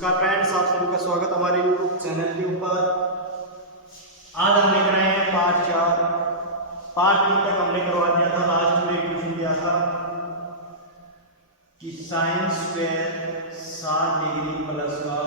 नमस्कार फ्रेंड्स, आप सभी का स्वागत हमारे YouTube चैनल के ऊपर। आज हम देख रहे हैं पार्ट 4। पार्ट 3 तक हमने करवा दिया था। लास्ट में क्वेश्चन दिया था कि साइन स्क्वायर 60 डिग्री प्लस का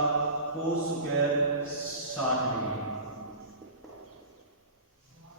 कोस स्क्वायर 60 डिग्री।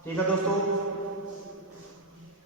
ठीक है दोस्तों,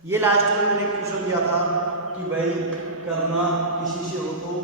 ये लास्ट में मैंने क्वेश्चन दिया था कि भाई करना किसी से हो तो।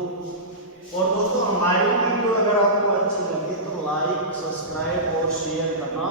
और दोस्तों, हमारी वीडियो अगर आपको अच्छी लगे तो लाइक, सब्सक्राइब और शेयर करना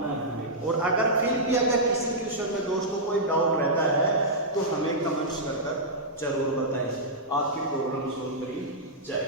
न भूलें। और अगर फिर भी किसी क्वेश्चन में दोस्तों कोई डाउट रहता है तो हमें कमेंट्स कर जरूर बताएं, आपकी प्रॉब्लम सोल्व करी जाए।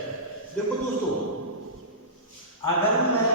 देखो दोस्तों, अगर मैं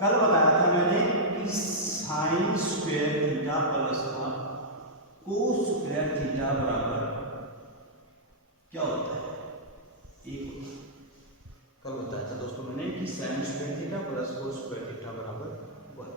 कल बताया था मैंने कि साइन स्क्वायर थीटा प्लस का कोस स्क्वायर थीटा बराबर क्या होता है, एक होता है। कल बताया था दोस्तों मैंने कि sine square theta plus cos square theta बराबर 1।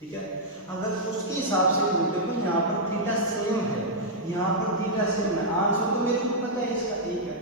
ठीक है, अगर उसके हिसाब से बोलते तो यहाँ पर थीटा सेम है, यहाँ पर थीटा सेम है। आंसर तो मेरे को पता है इसका एक है,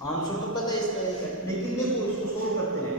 आंसर तो पता है इसका एक है। लेकिन देखो इसको सोल्व करते हैं।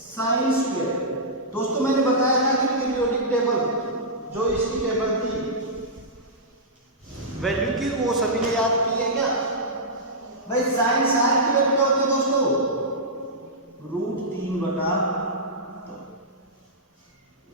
साइन स्क्वायर दोस्तों मैंने बताया था कि पीरियोडिक टेबल जो इसकी टेबल थी वैल्यू की, वो सभी ने याद की है क्या भाई? साइन सार की वैल्यू क्या होती है दोस्तों? √3 बटा 2।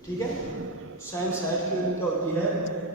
ठीक है, साइन सार की वैल्यू क्या होती है?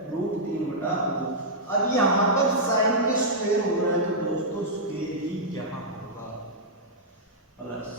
√3 बटा 2। अब यहां पर साइन के स्क्वायर हो रहा है तो दोस्तों स्क्वायर ही यहां होगा प्लस।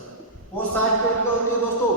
वो साइन की वैल्यू क्या होती है दोस्तों?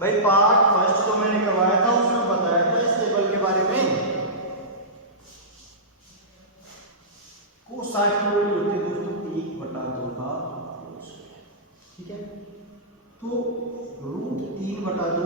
भाई पार्ट फर्स्ट जो मैंने करवाया था उसमें बताया था इस टेबल के बारे में। कोस 60 की वैल्यू होती है दोस्तों 1 बटा 2 का कोस। ठीक है, तो √3 बटा 2।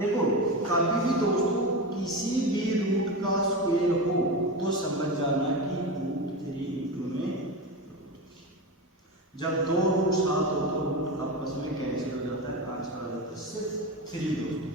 देखो कभी भी दोस्तों किसी भी रूट का स्क्वायर हो तो समझ जाना कि √3 में जब दो रूट साथ हो तो रूट आपस में कैंसिल हो जाता है, आंसर आ जाता है सिर्फ 3 दोस्तों।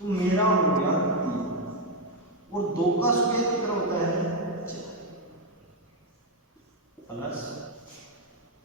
तो मेरा हो गया 3 और 2 का स्क्वायर कितना होता है? 4 प्लस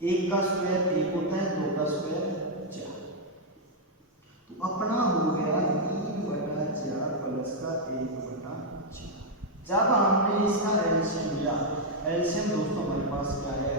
1 का स्क्वायर 1 होता है, 2 का स्क्वायर 4। तो अपना हो गया 3 बटा 4 प्लस का 1 बटा 4। जब हमने इसका एलसीएम लिया, एलसीएम दोस्तों हमारे पास क्या है?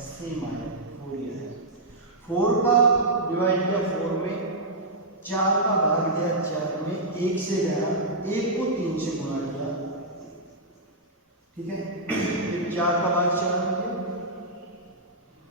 सेम आया 4 है। 4 का डिवाइड किया 4 में, 4 का भाग दिया 4 में, 1 से गया, 1 को 3 से गुणा किया। ठीक है, फिर 4 का भाग 4 में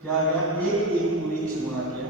क्या गया? 1 को 1 से गुणा किया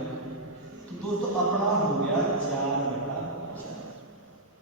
तो दोस्तों अपना हो गया 4 बटा 4।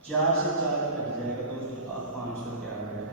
4 से 4 कट जाएगा दोस्तों, आप 500 क्या आ गया?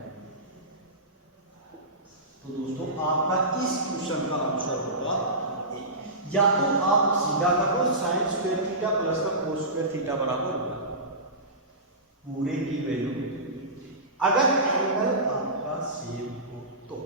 तो दोस्तों आपका इस क्वेश्चन का आंसर होगा A। या तो आप सीधा करो साइन स्क्वायर थीटा प्लस का कोस स्क्वायर थीटा बराबर होगा पूरे की वैल्यू अगर एंगल आपका सेम हो तो।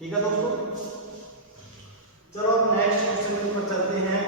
ठीक है दोस्तों, चलो अब नेक्स्ट क्वेश्चन पर चलते हैं।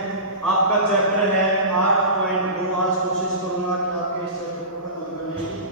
आपका चैप्टर है 8.2। आज कोशिश करूंगा कि आपके इस चैप्टर को खत्म करने की।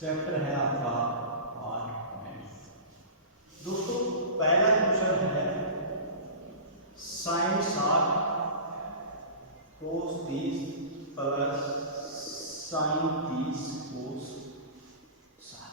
चैप्टर है आपका 8। दोस्तों पहला क्वेश्चन है साइन 60 कोस 30 प्लस साइन 30 कोस 60।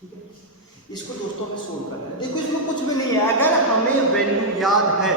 ठीक है, इसको दोस्तों हमें सोल्व करना है। देखो इसमें कुछ भी नहीं है, अगर हमें वैल्यू याद है,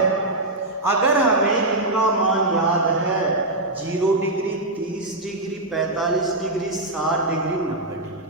अगर हमें इनका मान याद है 0 degree, 30 degree, 45 degree, 60 degree, 90 degree,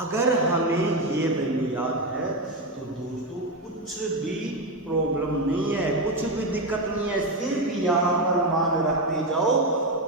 अगर हमें ये वैल्यू याद है तो दोस्तों कुछ भी प्रॉब्लम नहीं है, कुछ भी दिक्कत नहीं है। सिर्फ यहाँ पर मान रखते जाओ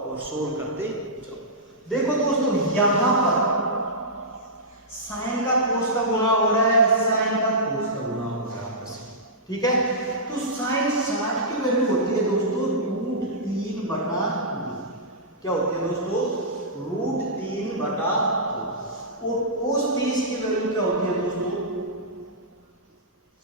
और सोल्व करते जाओ। देखो दोस्तों यहाँ पर साइन का कोस का गुणा हो रहा है, साइन का कोस का गुणा हो रहा है आपस में। ठीक है, तो साइन 60 की वैल्यू होती है दोस्तों √3 बटा 2। क्या होती है दोस्तों? √3 बटा 2। और कोस 30 की वैल्यू क्या होती है दोस्तों?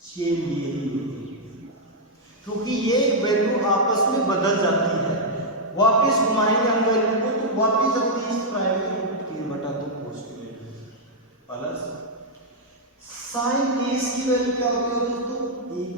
सेम ये ही होती है, क्योंकि ये वैल्यू आपस में बदल जाती है। वापिस घुमाएंगे हम वैल्यू को तो वापिस अपनी इस √3 बटा 2 कोस की वैल्यू प्लस साइन 30 की वैल्यू क्या होती है दोस्तों? 1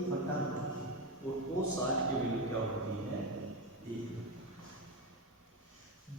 और cos 60 की वैल्यू क्या होती है 1।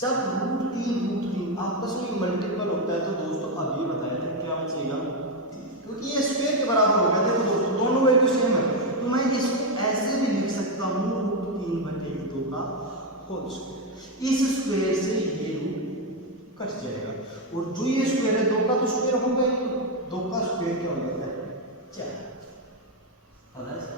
जब √3 आपस में मल्टीपल होता है तो दोस्तों अभी बताया था क्या बचेगा, क्योंकि ये स्क्वायर के बराबर हो गया। देखो दोस्तों दोनों वैल्यू सेम है तो मैं इसको ऐसे भी लिख सकता हूँ √3/2 का होल स्क्वायर। इस स्क्वायर से ये रूट कट जाएगा और जो ये स्क्वायर है 2 का तो स्क्वायर होगा ही, 2 का स्क्वायर क्या हो जाता है 4।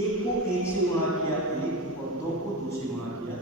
एक को 1 से गुणा किया 1 और 2 को 2 से गुणा किया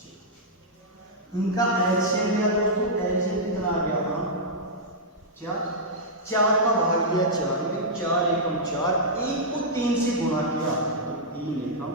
6। इनका एलसीएम लिया दोस्तों, एलसीएम कितना आ गया अपना 4। 4 का भाग दिया 4 में, 4 एकम 4, 1 को 3 से गुणा किया तो 3 एकम,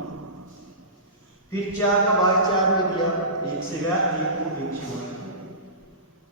फिर 4 का भाग 4 में दिया 1 से गया, 1 को 1 से गुणा किया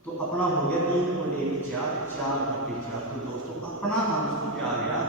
तो अपना हो गया 3 और 1 4, 4/4। तो दोस्तों अपना आंसर क्या आ गया 1।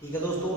ठीक है दोस्तों,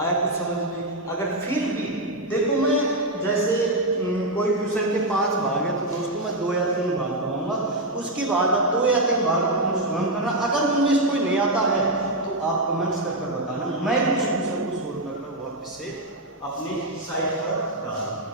आया कुछ समझ में? अगर फिर भी देखो मैं जैसे कोई क्वेश्चन के 5 भाग है तो दोस्तों मैं 2 या 3 भाग कराऊंगा, उसके बाद आप 2 या 3 भाग को स्वयं करना। अगर उनमें से कोई नहीं आता है तो आप कमेंट्स कर बताना, मैं भी उस क्वेश्चन को सोल्व करकर वापस से अपने साइट पर डाल दूंगा।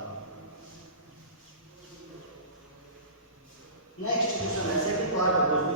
नेक्स्ट क्वेश्चन है सेकंड पार्ट है दोस्तों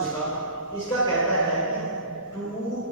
इसका कहता है कि 2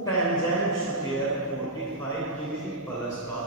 टेंजेंट स्क्वायर 45 डिग्री प्लस का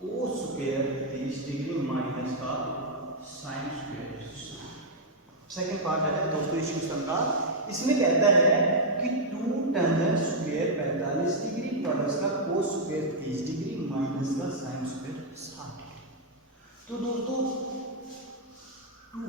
cos स्क्वायर 30 डिग्री माइनस का sin स्क्वायर। सेकंड पार्ट है दोस्तों इस क्वेश्चन का। इसमें कहता है कि 2 टेंजेंट स्क्वायर 45 डिग्री प्लस का cos स्क्वायर 30 डिग्री माइनस का sin स्क्वायर 60 डिग्री। तो दोस्तों 2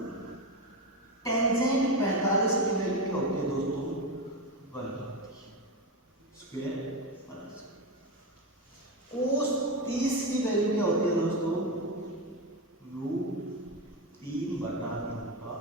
टेंजेंट 45 की वैल्यू क्या होती है दोस्तों 1 स्क्वायर प्लस cos 30 की वैल्यू क्या होती है दोस्तों √3/2 का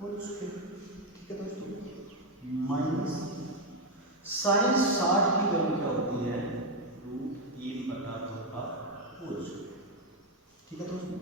होल स्क्वायर। ठीक है दोस्तों, माइनस sin 60 की वैल्यू क्या होती है √3/2 का होल स्क्वायर। ठीक है दोस्तों,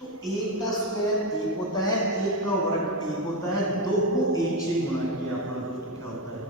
तो 1 का स्क्वायर 1 होता है, 1 का वर्ग 1 होता है, 2 को 1 से गुणा किया अपना दोस्तों क्या होता है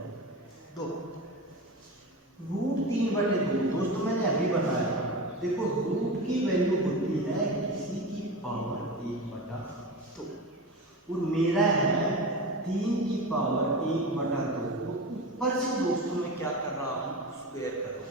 2। √3/2 दोस्तों मैंने अभी बताया, देखो रूट की वैल्यू होती है किसी की पावर 1/2 और मेरा है 3 की पावर 1/2। तो ऊपर से दोस्तों मैं क्या कर रहा हूँ स्क्वायर कर रहा हूँ,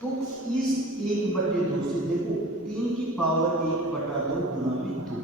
तो इस 1/2 से देखो 3 की पावर 1/2 गुना में 2,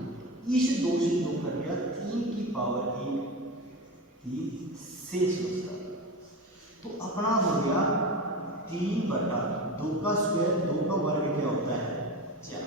इस 2 से 2 कर दिया, 3 की पावर 1 3 शेष बचता तो अपना हो गया 3/2 का स्क्वायर, 2 का वर्ग क्या होता है 4,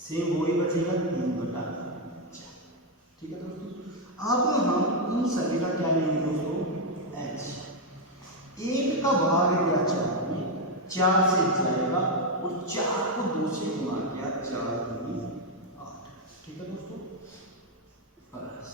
सेम वही बचेगा 3/4। ठीक है दोस्तों, अब हम इन सभी का क्या लेंगे दोस्तों h। 1 का भाग दिया 4 में, 4 से जाएगा और 4 को 2 से गुणा किया 4 दूनी 8। ठीक है दोस्तों, प्लस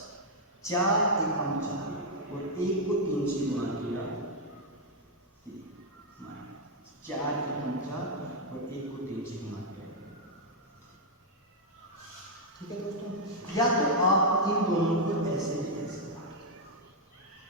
4 एकम 4 और 1 को 3 से गुणा किया 4 एकम 4 और 1 को 3 से गुणा किया। ठीक है दोस्तों, या तो आप इन दोनों को ऐसे ऐसे काट,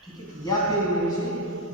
ठीक है, या फिर इनमें से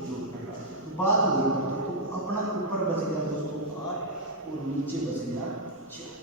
जोड़ कर डाल। तो बात हो गई, तो अपना ऊपर बच गया दोस्तों 8 और नीचे बच गया 4।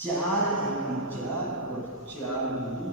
4 एकम 4 और 4 दूनी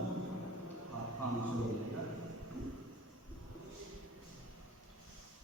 आपका आंसर हो जाएगा 2।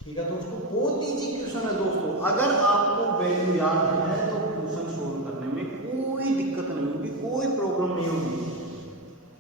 ठीक है दोस्तों, बहुत इजी क्वेश्चन है दोस्तों। अगर आपको वैल्यू याद है तो क्वेश्चन सोल्व करने में कोई दिक्कत नहीं होगी, कोई प्रॉब्लम नहीं होगी।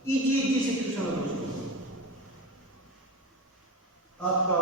इजी से क्वेश्चन है दोस्तों। आपका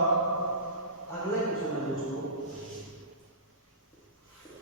अगला क्वेश्चन है दोस्तों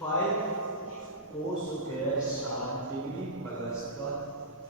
5 cos स्क्वायर 60 डिग्री प्लस का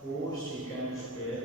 4 सेकंड स्क्वायर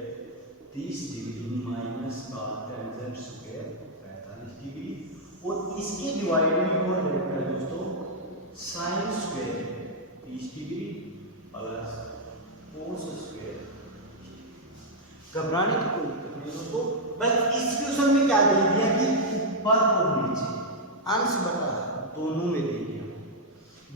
30 डिग्री माइनस का टेंजेंट स्क्वायर 45 डिग्री और इसके डिवाइड में और रहता है दोस्तों sin square 30 degree plus cos square. घबराने की कोई दिक्कत नहीं दोस्तों, बस इस क्वेश्चन में क्या दे दिया कि ऊपर और नीचे अंश बटा दोनों में दे दिया,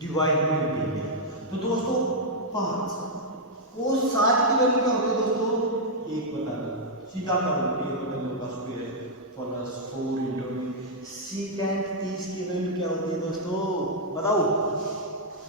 डिवाइड में दे दिया। तो दोस्तों 5 cos 60 की वैल्यू क्या होती है दोस्तों 1/2, सीधा कर लो 1/2 का स्क्वायर प्लस 4 × सीकेंट 30 की वैल्यू क्या होती है दोस्तों, बताओ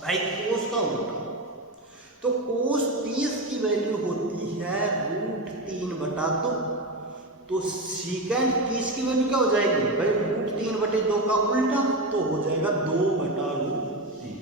भाई, कोस का उल्टा। तो कोस 30 की वैल्यू होती है √3/2। तो सीकेंट 30 की वैल्यू क्या हो जाएगी भाई, √3/2 का उल्टा, तो हो जाएगा 2/√3,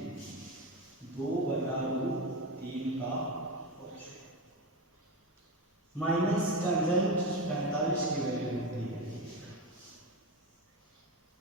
2/√3 का माइनस टेंजेंट 45 की वैल्यू होती है।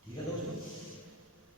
ठीक है दोस्तों,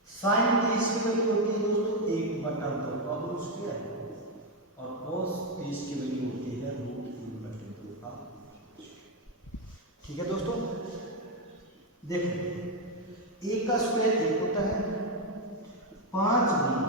साइन 30 की वैल्यू होती है दोस्तों 1/2 का होल स्क्वायर, और cos 30 की वैल्यू होती है √3/2 का। ठीक है दोस्तों, देखो 1 का स्क्वायर 1 होता है, 5 गुना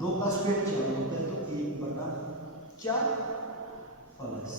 2 का स्क्वायर 4 होता है, तो 1/4 प्लस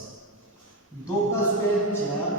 2 का स्क्वायर 4,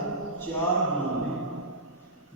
4 गुना में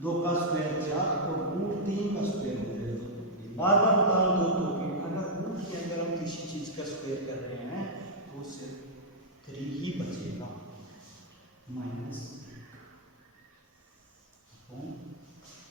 2 का स्क्वायर 4 और √3 का स्क्वायर हो जाएगा। बार बार बता रहा हूँ दोस्तों कि अगर रूट के अंदर हम किसी चीज का स्क्वायर कर रहे हैं तो सिर्फ 3 ही बचेगा, माइनस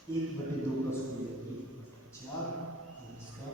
1/2 का स्क्वायर 1/4, इसका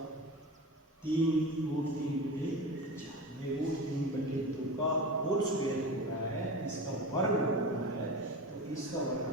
3√3/4 का होल स्क्वायर हो रहा है, इसका वर्ग हो रहा है, तो इसका वर्ग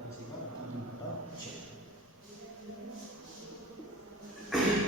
बचेगा 3/4।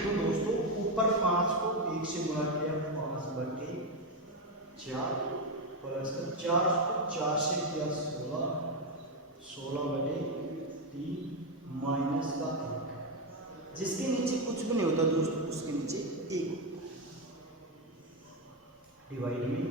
तो दोस्तों ऊपर 5 को 1 से गुणा किया, 5/4 प्लस 4 को 4 से किया 16, 16/3 माइनस का 1, जिसके नीचे कुछ भी नहीं होता दोस्तों, उसके नीचे 1 डिवाइड में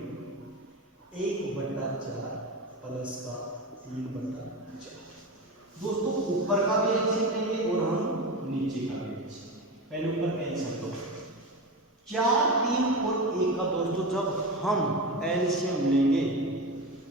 1/4 प्लस का 3/4। दोस्तों ऊपर का भी एलसीएम लेंगे और हम नीचे का भी एलसीएम। पहले ऊपर का एलसीएम लो, 4, 3 और 1 का दोस्तों जब हम एलसीएम लेंगे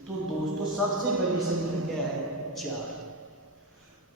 तो दोस्तों सबसे बड़ी संख्या क्या है 4।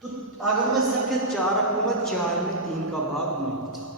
तो अगर मैं संख्या 4 रखूंगा, 4 में 3 का भाग नहीं जाता,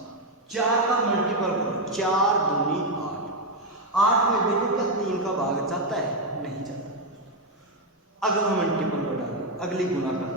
4 का मल्टीपल करो, 4 दूनी 8, 8 में देखो क्या 3 का भाग जाता है, नहीं जाता। अगर हम मल्टीपल को डालें, अगली गुना कर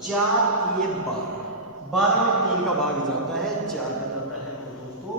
4 ये 12, 12 में 3 का भाग जाता है, 4 का जाता है और दोस्तों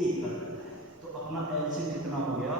1 का जाता है, तो अपना एलसीएम कितना हो गया।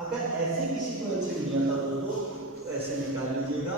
अगर ऐसे किसी को एलसीएम लिया था दोस्तों तो ऐसे निकाल लीजिएगा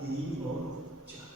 3 और 4।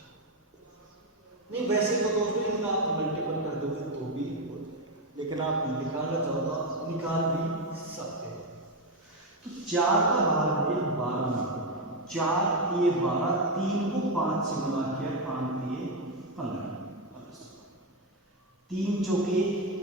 नहीं वैसे तो दोस्तों इनका आप मल्टीपल कर दोगे तो भी हो, लेकिन आप निकालना चाहो तो निकाल भी सकते हैं। तो 4 का भाग है 12 में, 4 ये 12, 3 को 5 से गुणा किया, 5 ये 15, 3 चौके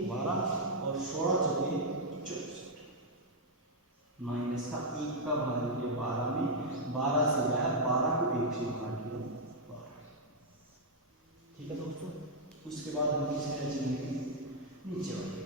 12 और 16 चौके 24, माइनस का 1 का भाग किया 12 में, 12 से गया 12 को 1 से गुणा किया 12। ठीक है दोस्तों, उसके बाद हम किसका एलसीएम लेंगे, नीचे वाले,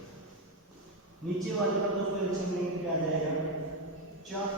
नीचे वाले का दोस्तों एलसीएम लेंगे, क्या आ जाएगा 4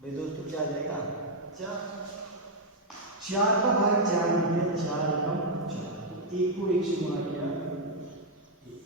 भाई दोस्तों, क्या आ जाएगा 4, 4 का भाग 4 में किया, 4 एकम 4, 1 को 1 से गुणा किया 1,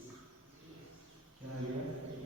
क्या आ गया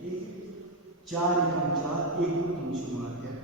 1, 4 एकम 4, 1 को 3 से गुणा किया।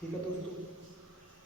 ठीक है दोस्तों,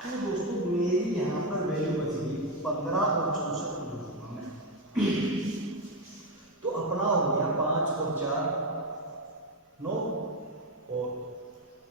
तो दोस्तों मेरी यहाँ पर वैल्यू बच गई 15 और 64 जोड़ूंगा मैं तो अपना हो गया 5 और 4 9 और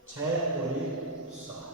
6 और 1 7,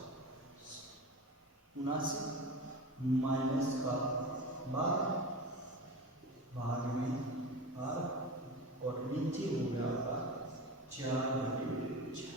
79 माइनस का 12 भाग में 12 और नीचे हो गया 4/4।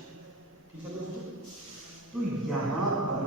ठीक है दोस्तों, तो यहाँ पर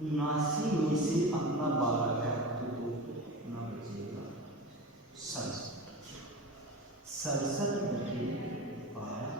79 में से अपना 12 गया तो दोस्तों अपना बचेगा 67/12/4।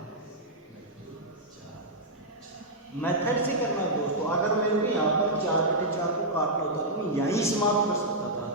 मेथड से करना दोस्तों, अगर मेरे को यहाँ पर 4/4 को काटना होता तो मैं यहीं समाप्त कर सकता था,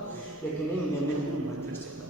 लेकिन नहीं, मैंने मेथड से करना।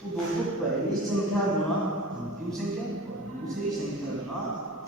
तो दोस्तों पहली संख्या गुना अंतिम संख्या और दूसरी संख्या गुना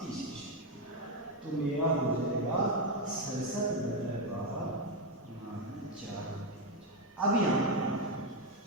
तीसरी संख्या, तो मेरा हो जाएगा 67/12/4। अब यहाँ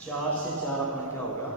4 से 4 अपना क्या होगा,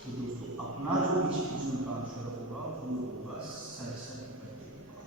तो दोस्तों अपना जो डिस्ट्रीब्यूशन का आंसर होगा वो होगा 67/12।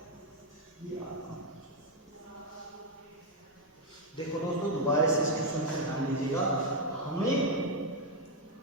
ये आपका देखो दोस्तों, दोबारा से इस क्वेश्चन पर ध्यान दीजिएगा। हमें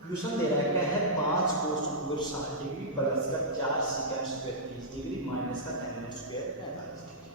क्वेश्चन दे रहा है क्या है, 5 cos स्क्वायर 60 डिग्री प्लस का 4 सेकंड स्क्वायर 30 डिग्री माइनस का tan स्क्वायर 45 डिग्री।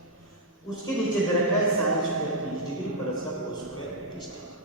उसके नीचे दे रखा है sin स्क्वायर 30 डिग्री प्लस का cos स्क्वायर 30 डिग्री।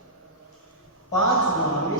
5 गुणा में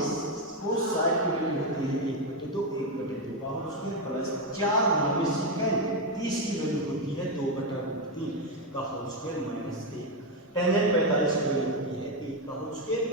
cos 60 की वैल्यू होती है 1/2 1/2 का होल स्क्वायर प्लस 4 गुणा में सेकंड 30 की वैल्यू होती है 2/3 का होल स्क्वायर माइनस 1। टेंजेंट 45 की वैल्यू होती है 1 का होल स्क्वायर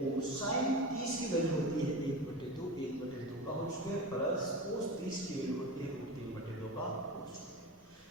और sin 30 की वैल्यू होती है 1/2 का होल स्क्वायर प्लस cos 30 की वैल्यू होती है 3/2 का होल स्क्वायर।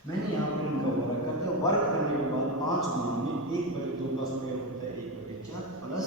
मैंने यहाँ पर इनका वर्ग कर दिया। वर्ग करने के बाद 5 गुणा में 1/2 का स्क्वायर होता है 1/4 प्लस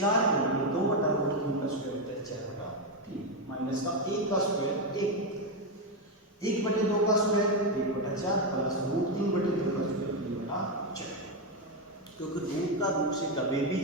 4 गुणा में 2/3 का स्क्वायर होता है 4/3 माइनस का 1 का स्क्वायर 1/2 का स्क्वायर 1/4 प्लस √3/2 का स्क्वायर 3/4। क्योंकि रूट का रूट से कभी भी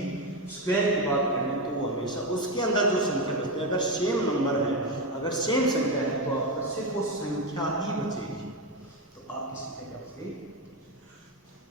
स्क्वायर की बात करें तो वो हमेशा उसके अंदर जो संख्या बचती है, अगर सेम नंबर है, अगर सेम संख्या है तो आपको सिर्फ वो संख्या ही बचेगी, तो आप किसी पे करोगे।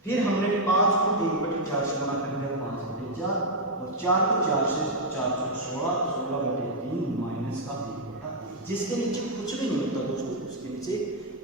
फिर हमने 5 को 1/4 से गुणा कर दिया 5/4 और 4 को 4 से 416 16/3 माइनस का 1/3, जिसके नीचे कुछ भी नहीं होता दोस्तों, उसके नीचे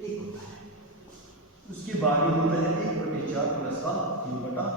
1 होता है। उसके बाद ही होता है 1/4 प्लस का 3/4।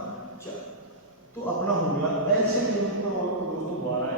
तो अपना हो गया एलसीएम लेने का दोस्तों 12 है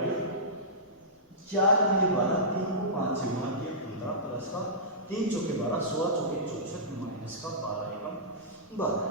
4 के 12 3 को 5 से गुणा किया 15 प्लस का 3 चौके 12 16 चौके 64 माइनस का 12 एकम 12।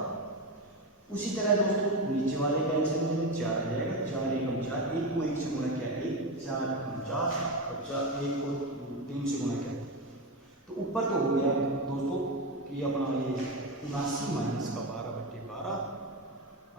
उसी तरह दोस्तों नीचे वाले का एलसीएम लेंगे 4 आ जाएगा 4 एकम 4 1 को 1 से गुणा किया 1 4 एकम 4 और 4 1 को 3 से गुणा किया। तो ऊपर तो हो गया दोस्तों कि अपना ये 79 माइनस का 12/12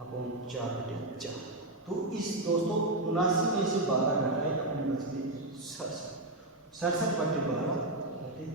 अपॉन 4/4। तो इस दोस्तों 79 में से 12 घटाए अपने बच गए 67/12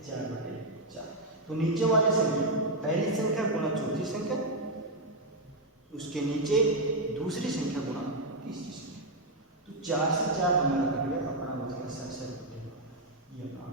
4/4। तो नीचे वाले संख्या पहली संख्या गुणा चौथी संख्या, उसके नीचे दूसरी संख्या गुणा तीसरी संख्या। तो 4 से 4 हमारा कट गया, अपना बच गया 67/12। ये अपना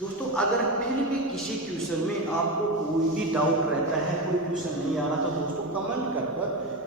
दोस्तों अगर फिर भी किसी क्वेश्चन में आपको कोई भी डाउट रहता है, कोई क्वेश्चन नहीं आ रहा, तो दोस्तों कमेंट कर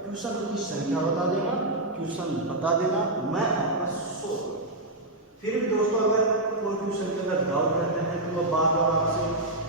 क्वेश्चन की संख्या बता देना, क्वेश्चन बता देना, मैं आपका सोल्व। फिर भी दोस्तों अगर कोई क्वेश्चन के अंदर डाउट रहता है तो मैं बार बार आपसे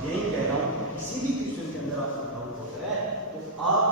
यही कह रहा हूँ, किसी भी क्वेश्चन के अंदर आपको डाउट होता है तो आप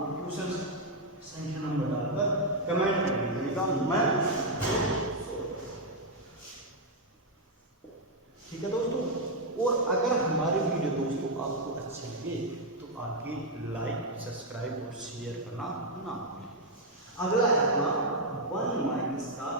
वो क्वेश्चन संख्या नंबर डालकर कमेंट कर दीजिएगा, मैं ठीक है दोस्तों। और अगर हमारे वीडियो दोस्तों आपको अच्छे लगे तो आगे लाइक सब्सक्राइब और शेयर करना ना भूलें। अगला है अपना 1 माइनस का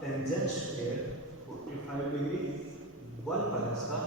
टेंजेंट स्क्वायर 45 डिग्री 1 प्लस का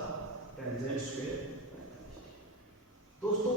टेंजेंट स्क्वायर। दोस्तों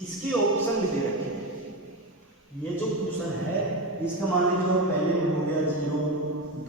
इसके ऑप्शन भी दे रखे हैं। ये जो क्वेश्चन है इसका मान लीजिए पहले में हो गया 0,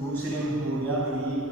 दूसरे में हो गया 1,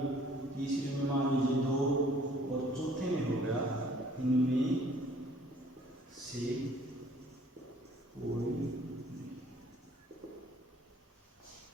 तीसरे में मान लीजिए 2 और चौथे में हो गया इनमें से कोई नहीं।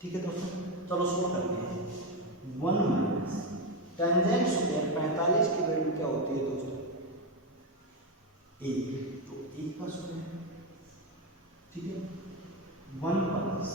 ठीक है दोस्तों, चलो शुरू करते हैं। 1 माइनस टेंजेंट स्क्वायर 45 की वैल्यू क्या होती है दोस्तों 1, तो 1 का स्क्वायर। ठीक है 1 प्लस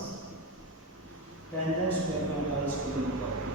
टेंजेंट स्क्वायर 45 की वैल्यू क्या होती है,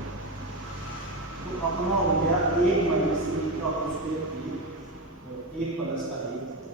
तो अपना हो गया 1 माइनस 1 का होल स्क्वायर और 1 प्लस का 1, तो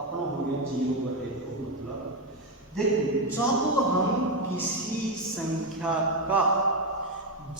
अपना हो गया 0/2। मतलब देखो जब हम किसी संख्या का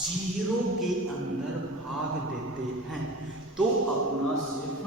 0 के अंदर भाग देते हैं तो अपना सिर्फ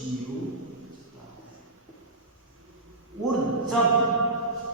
0 बचता है, और जब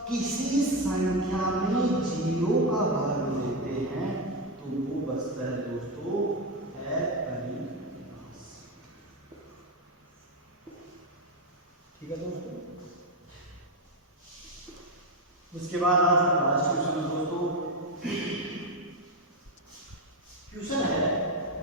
किसी संख्या में 0 का भाग देते हैं तो वो बचता है दोस्तों अपरिभाष। ठीक है दोस्तों। उसके बाद आज हम लास्ट क्वेश्चन दोस्तों क्वेश्चन है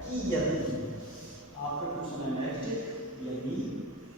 कि यदि आपका क्वेश्चन है नेक्स्ट, यदि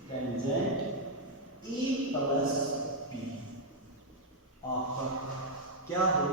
टेंजेंट a प्लस b आपका क्या हो,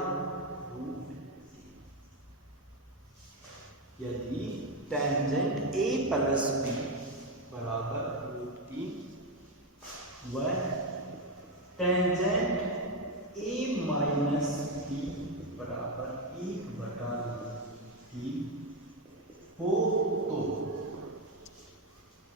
यदि टेंजेंट a प्लस b बराबर √3 व टेंजेंट माइनस बी बराबर 1/3 हो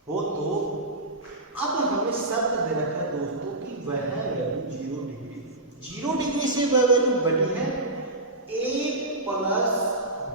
तो अब हमें शर्त दे रखा है दोस्तों कि वह वैल्यू 0 डिग्री से वह वैल्यू बड़ी है a प्लस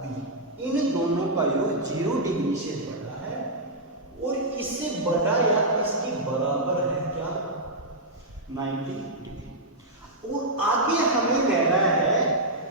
बी, इन दोनों का योग 0 डिग्री से बड़ा है और इससे बड़ा या इसके बराबर है क्या 90 डिग्री। और आगे हमें कहना है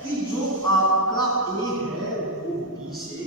कि जो आपका a है वो b से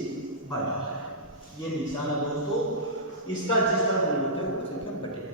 बड़ा है। ये निशान है दोस्तों, इसका जिस तरह हम होते हैं उससे क्या बटे,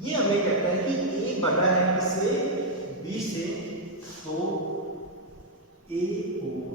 ये हमें कहता है कि a बड़ा है किससे b से, तो a और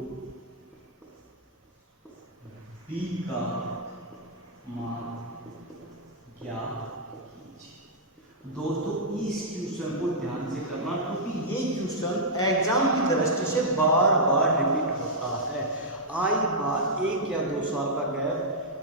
b का मान ज्ञात कीजिए। दोस्तों इस क्वेश्चन को ध्यान से करना क्योंकि ये क्वेश्चन एग्जाम की दृष्टि से बार बार रिपीट होता है। आई बार 1 या 2 साल का गैप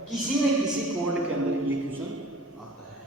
किसी न किसी कोड के अंदर ये क्वेश्चन आता है।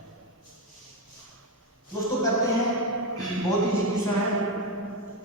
दोस्तों करते हैं, बहुत इजी क्वेश्चन है।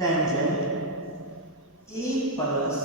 टेंजेंट a प्लस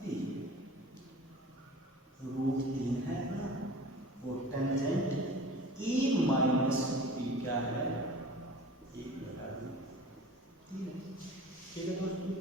b √3 है ना, और टेंजेंट a माइनस b क्या है 1/2। ठीक है दोस्तों,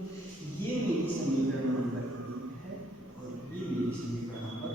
ये मेरी समीकरण नंबर 1 है और ये मेरी समीकरण नंबर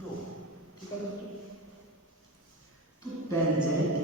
2। ठीक है दोस्तों, तो टेंजेंट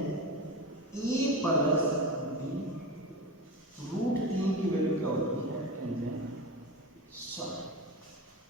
a प्लस b √3 की वैल्यू क्या होती है टेंजेंट 60।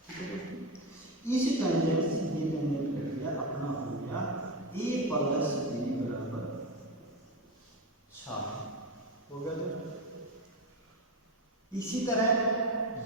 ठीक है दोस्तों, इस टेंजेंट से ये टेंजेंट कट गया, अपना हो गया a प्लस b बराबर 60 हो गया दोस्तों। इसी तरह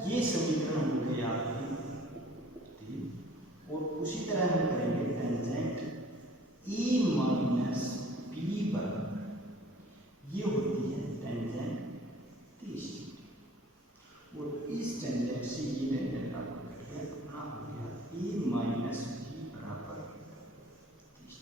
ये समीकरण हो गई आपकी 3 और उसी तरह हम करेंगे टेंजेंट a माइनस b बराबर, ये होती है टेंजेंट 30 और इस टेंजेंट से ये टेंजेंट आपको कट गया, अपना हो गया a माइनस b बराबर 30।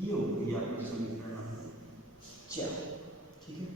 ये हो गई आपकी समीकरण नंबर 4। ठीक है,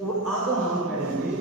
और अब हम करेंगे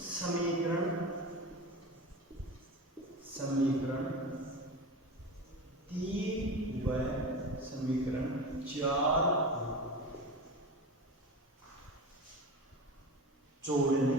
समीकरण 3 व समीकरण 4 जोड़ने,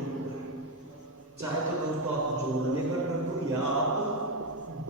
चाहे तो दोस्तों आप जोड़ने का कर दो या आप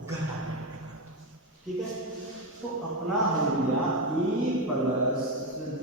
घटाने का कर दो। ठीक है, तो अपना हो गया a प्लस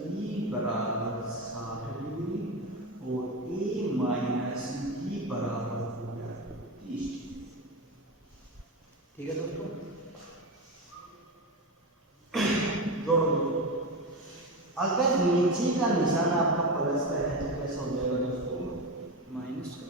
b बराबर 60 डिग्री और a माइनस b बराबर हो गया 30। ठीक है दोस्तों, जोड़ दो। अगर नीचे का निशान आपका प्लस का है तो कैसा हो जाएगा दोस्तों माइनस का,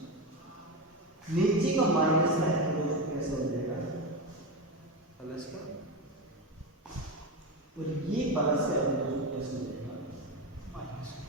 नीचे का माइनस का है तो दोस्तों कैसा हो जाएगा प्लस का, और ये प्लस का है तो दोस्तों कैसा हो जाएगा माइनस का।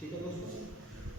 ठीक है दोस्तों,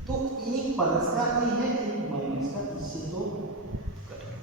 तो एक प्लस का ही है एक माइनस का, इससे तो कट गया,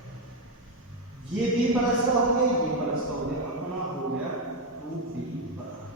ये भी प्लस का हो गया ये प्लस का हो गया, अपना हो गया 2b बराबर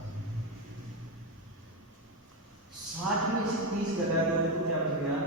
60 में से 30 घटाया तो क्या बच गया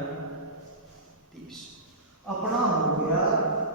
30, अपना हो गया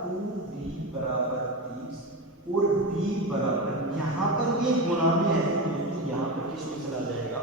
2b बराबर 30 और b बराबर, यहाँ पर ये गुणा में है तो यहाँ पर किस में चला जाएगा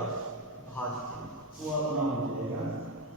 भाग में, तो अपना हो जाएगा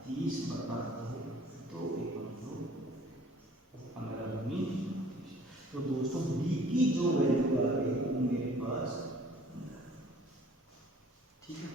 30 बटा 2 15 दूनी 30। तो दोस्तों b की जो वैल्यू आ गई वो मेरे पास, ठीक है।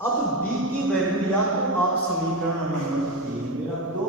अब b की वैल्यू या तो आप समीकरण नंबर 3 में रख दो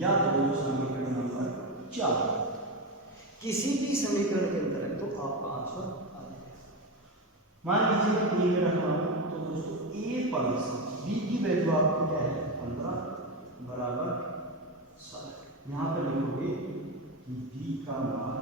या तो समीकरण नंबर 4, किसी भी समीकरण के अंदर है तो आपका आंसर आ जाएगा। मान लीजिए कि 3 में रखना हो तो दोस्तों a प्लस b की वैल्यू आपकी क्या है 15 बराबर 60। यहाँ पर लिखोगे कि b का मान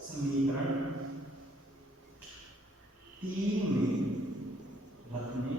समीकरण 3 में रखने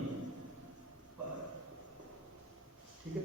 पर, ठीक है।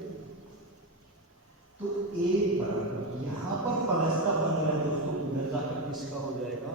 तो a बराबर यहाँ पर प्लस का बन रहा है दोस्तों, उधर जाकर किसका हो जाएगा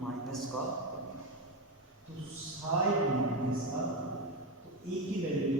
माइनस का, तो साइड माइनस का, तो a की वैल्यू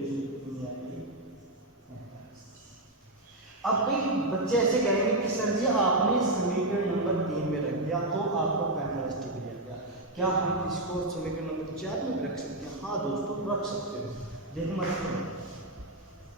अब कई बच्चे ऐसे कहेंगे कि सर जी आपने समीकरण नंबर 3 में रख दिया तो आपको पेनल्टी मिल गया, क्या हम इसको समीकरण नंबर 4 में रख सकते हैं? हाँ दोस्तों रख सकते हो। देखो मतलब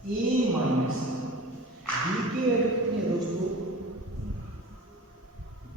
a माइनस b की वैल्यू कितनी है दोस्तों?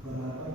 बराबर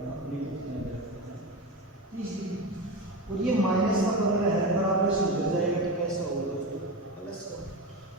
और ये माइनस का बदला है बराबर से हो जाएगा तो कैसा होगा दोस्तों? प्लस का।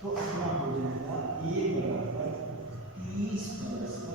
तो अपना हो जाएगा a बराबर 30 प्लस a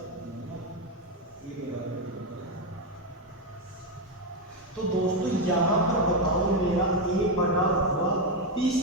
बराबर। तो दोस्तों यहाँ पर बताओ मेरा a बटा हुआ 20,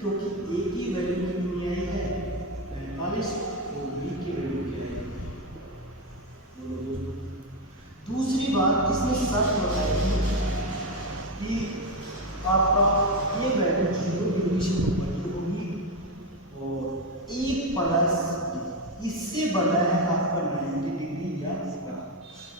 क्योंकि a की वैल्यू कितनी आई है 45 और b की वैल्यू क्या है? बोलो दोस्तों। दूसरी बात इसने शर्त बताई कि आपका ये वैल्यू 0 डिग्री से ऊपर की होगी और a प्लस इससे बड़ा है आपका 90 डिग्री या ऊपर।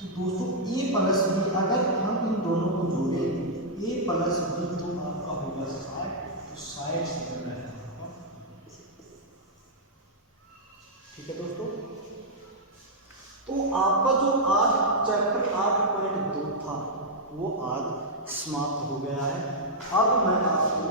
तो दोस्तों a प्लस b अगर हम इन दोनों को जोड़े a प्लस b तो आपका होगा 60, तो 60 से बड़ा है आपका। ठीक है दोस्तों, तो आपका जो आज चैप्टर 8.2 था वो आज समाप्त हो गया है। अब मैं आपको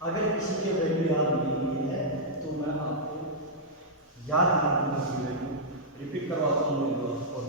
अगर किसी के वैल्यू याद नहीं है तो मैं आपको याद दिलाऊंगा कि वैल्यू रिपीट करवाता हूँ मेरी बात को।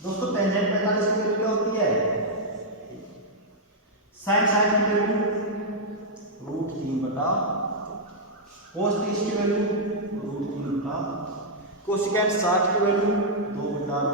दोस्तों टेंजेंट 45 की वैल्यू क्या होती है? साइन 60 की वैल्यू √3 बटा कोस 30 की वैल्यू √3 बटा कोसिकेंट 60 की वैल्यू 2 बटा √।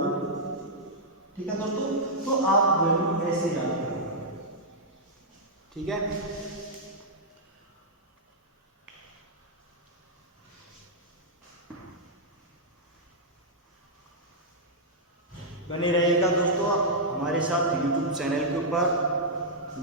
ठीक है दोस्तों, तो आप वैल्यू ऐसे याद करेंगे। ठीक है, बने रहिएगा दोस्तों हमारे साथ YouTube चैनल के ऊपर।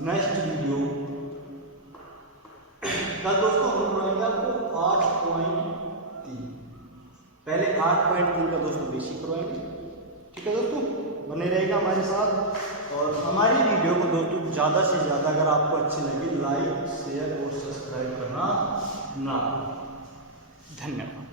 नेक्स्ट वीडियो कल दोस्तों हम पढ़ाएंगे आपको 8.3, पहले 8.3 का दोस्तों बेसिक करवाएंगे। ठीक है दोस्तों, बने रहेगा हमारे साथ। और हमारी वीडियो को दोस्तों ज़्यादा से ज़्यादा अगर आपको अच्छी लगी लाइक शेयर और सब्सक्राइब करना ना। धन्यवाद।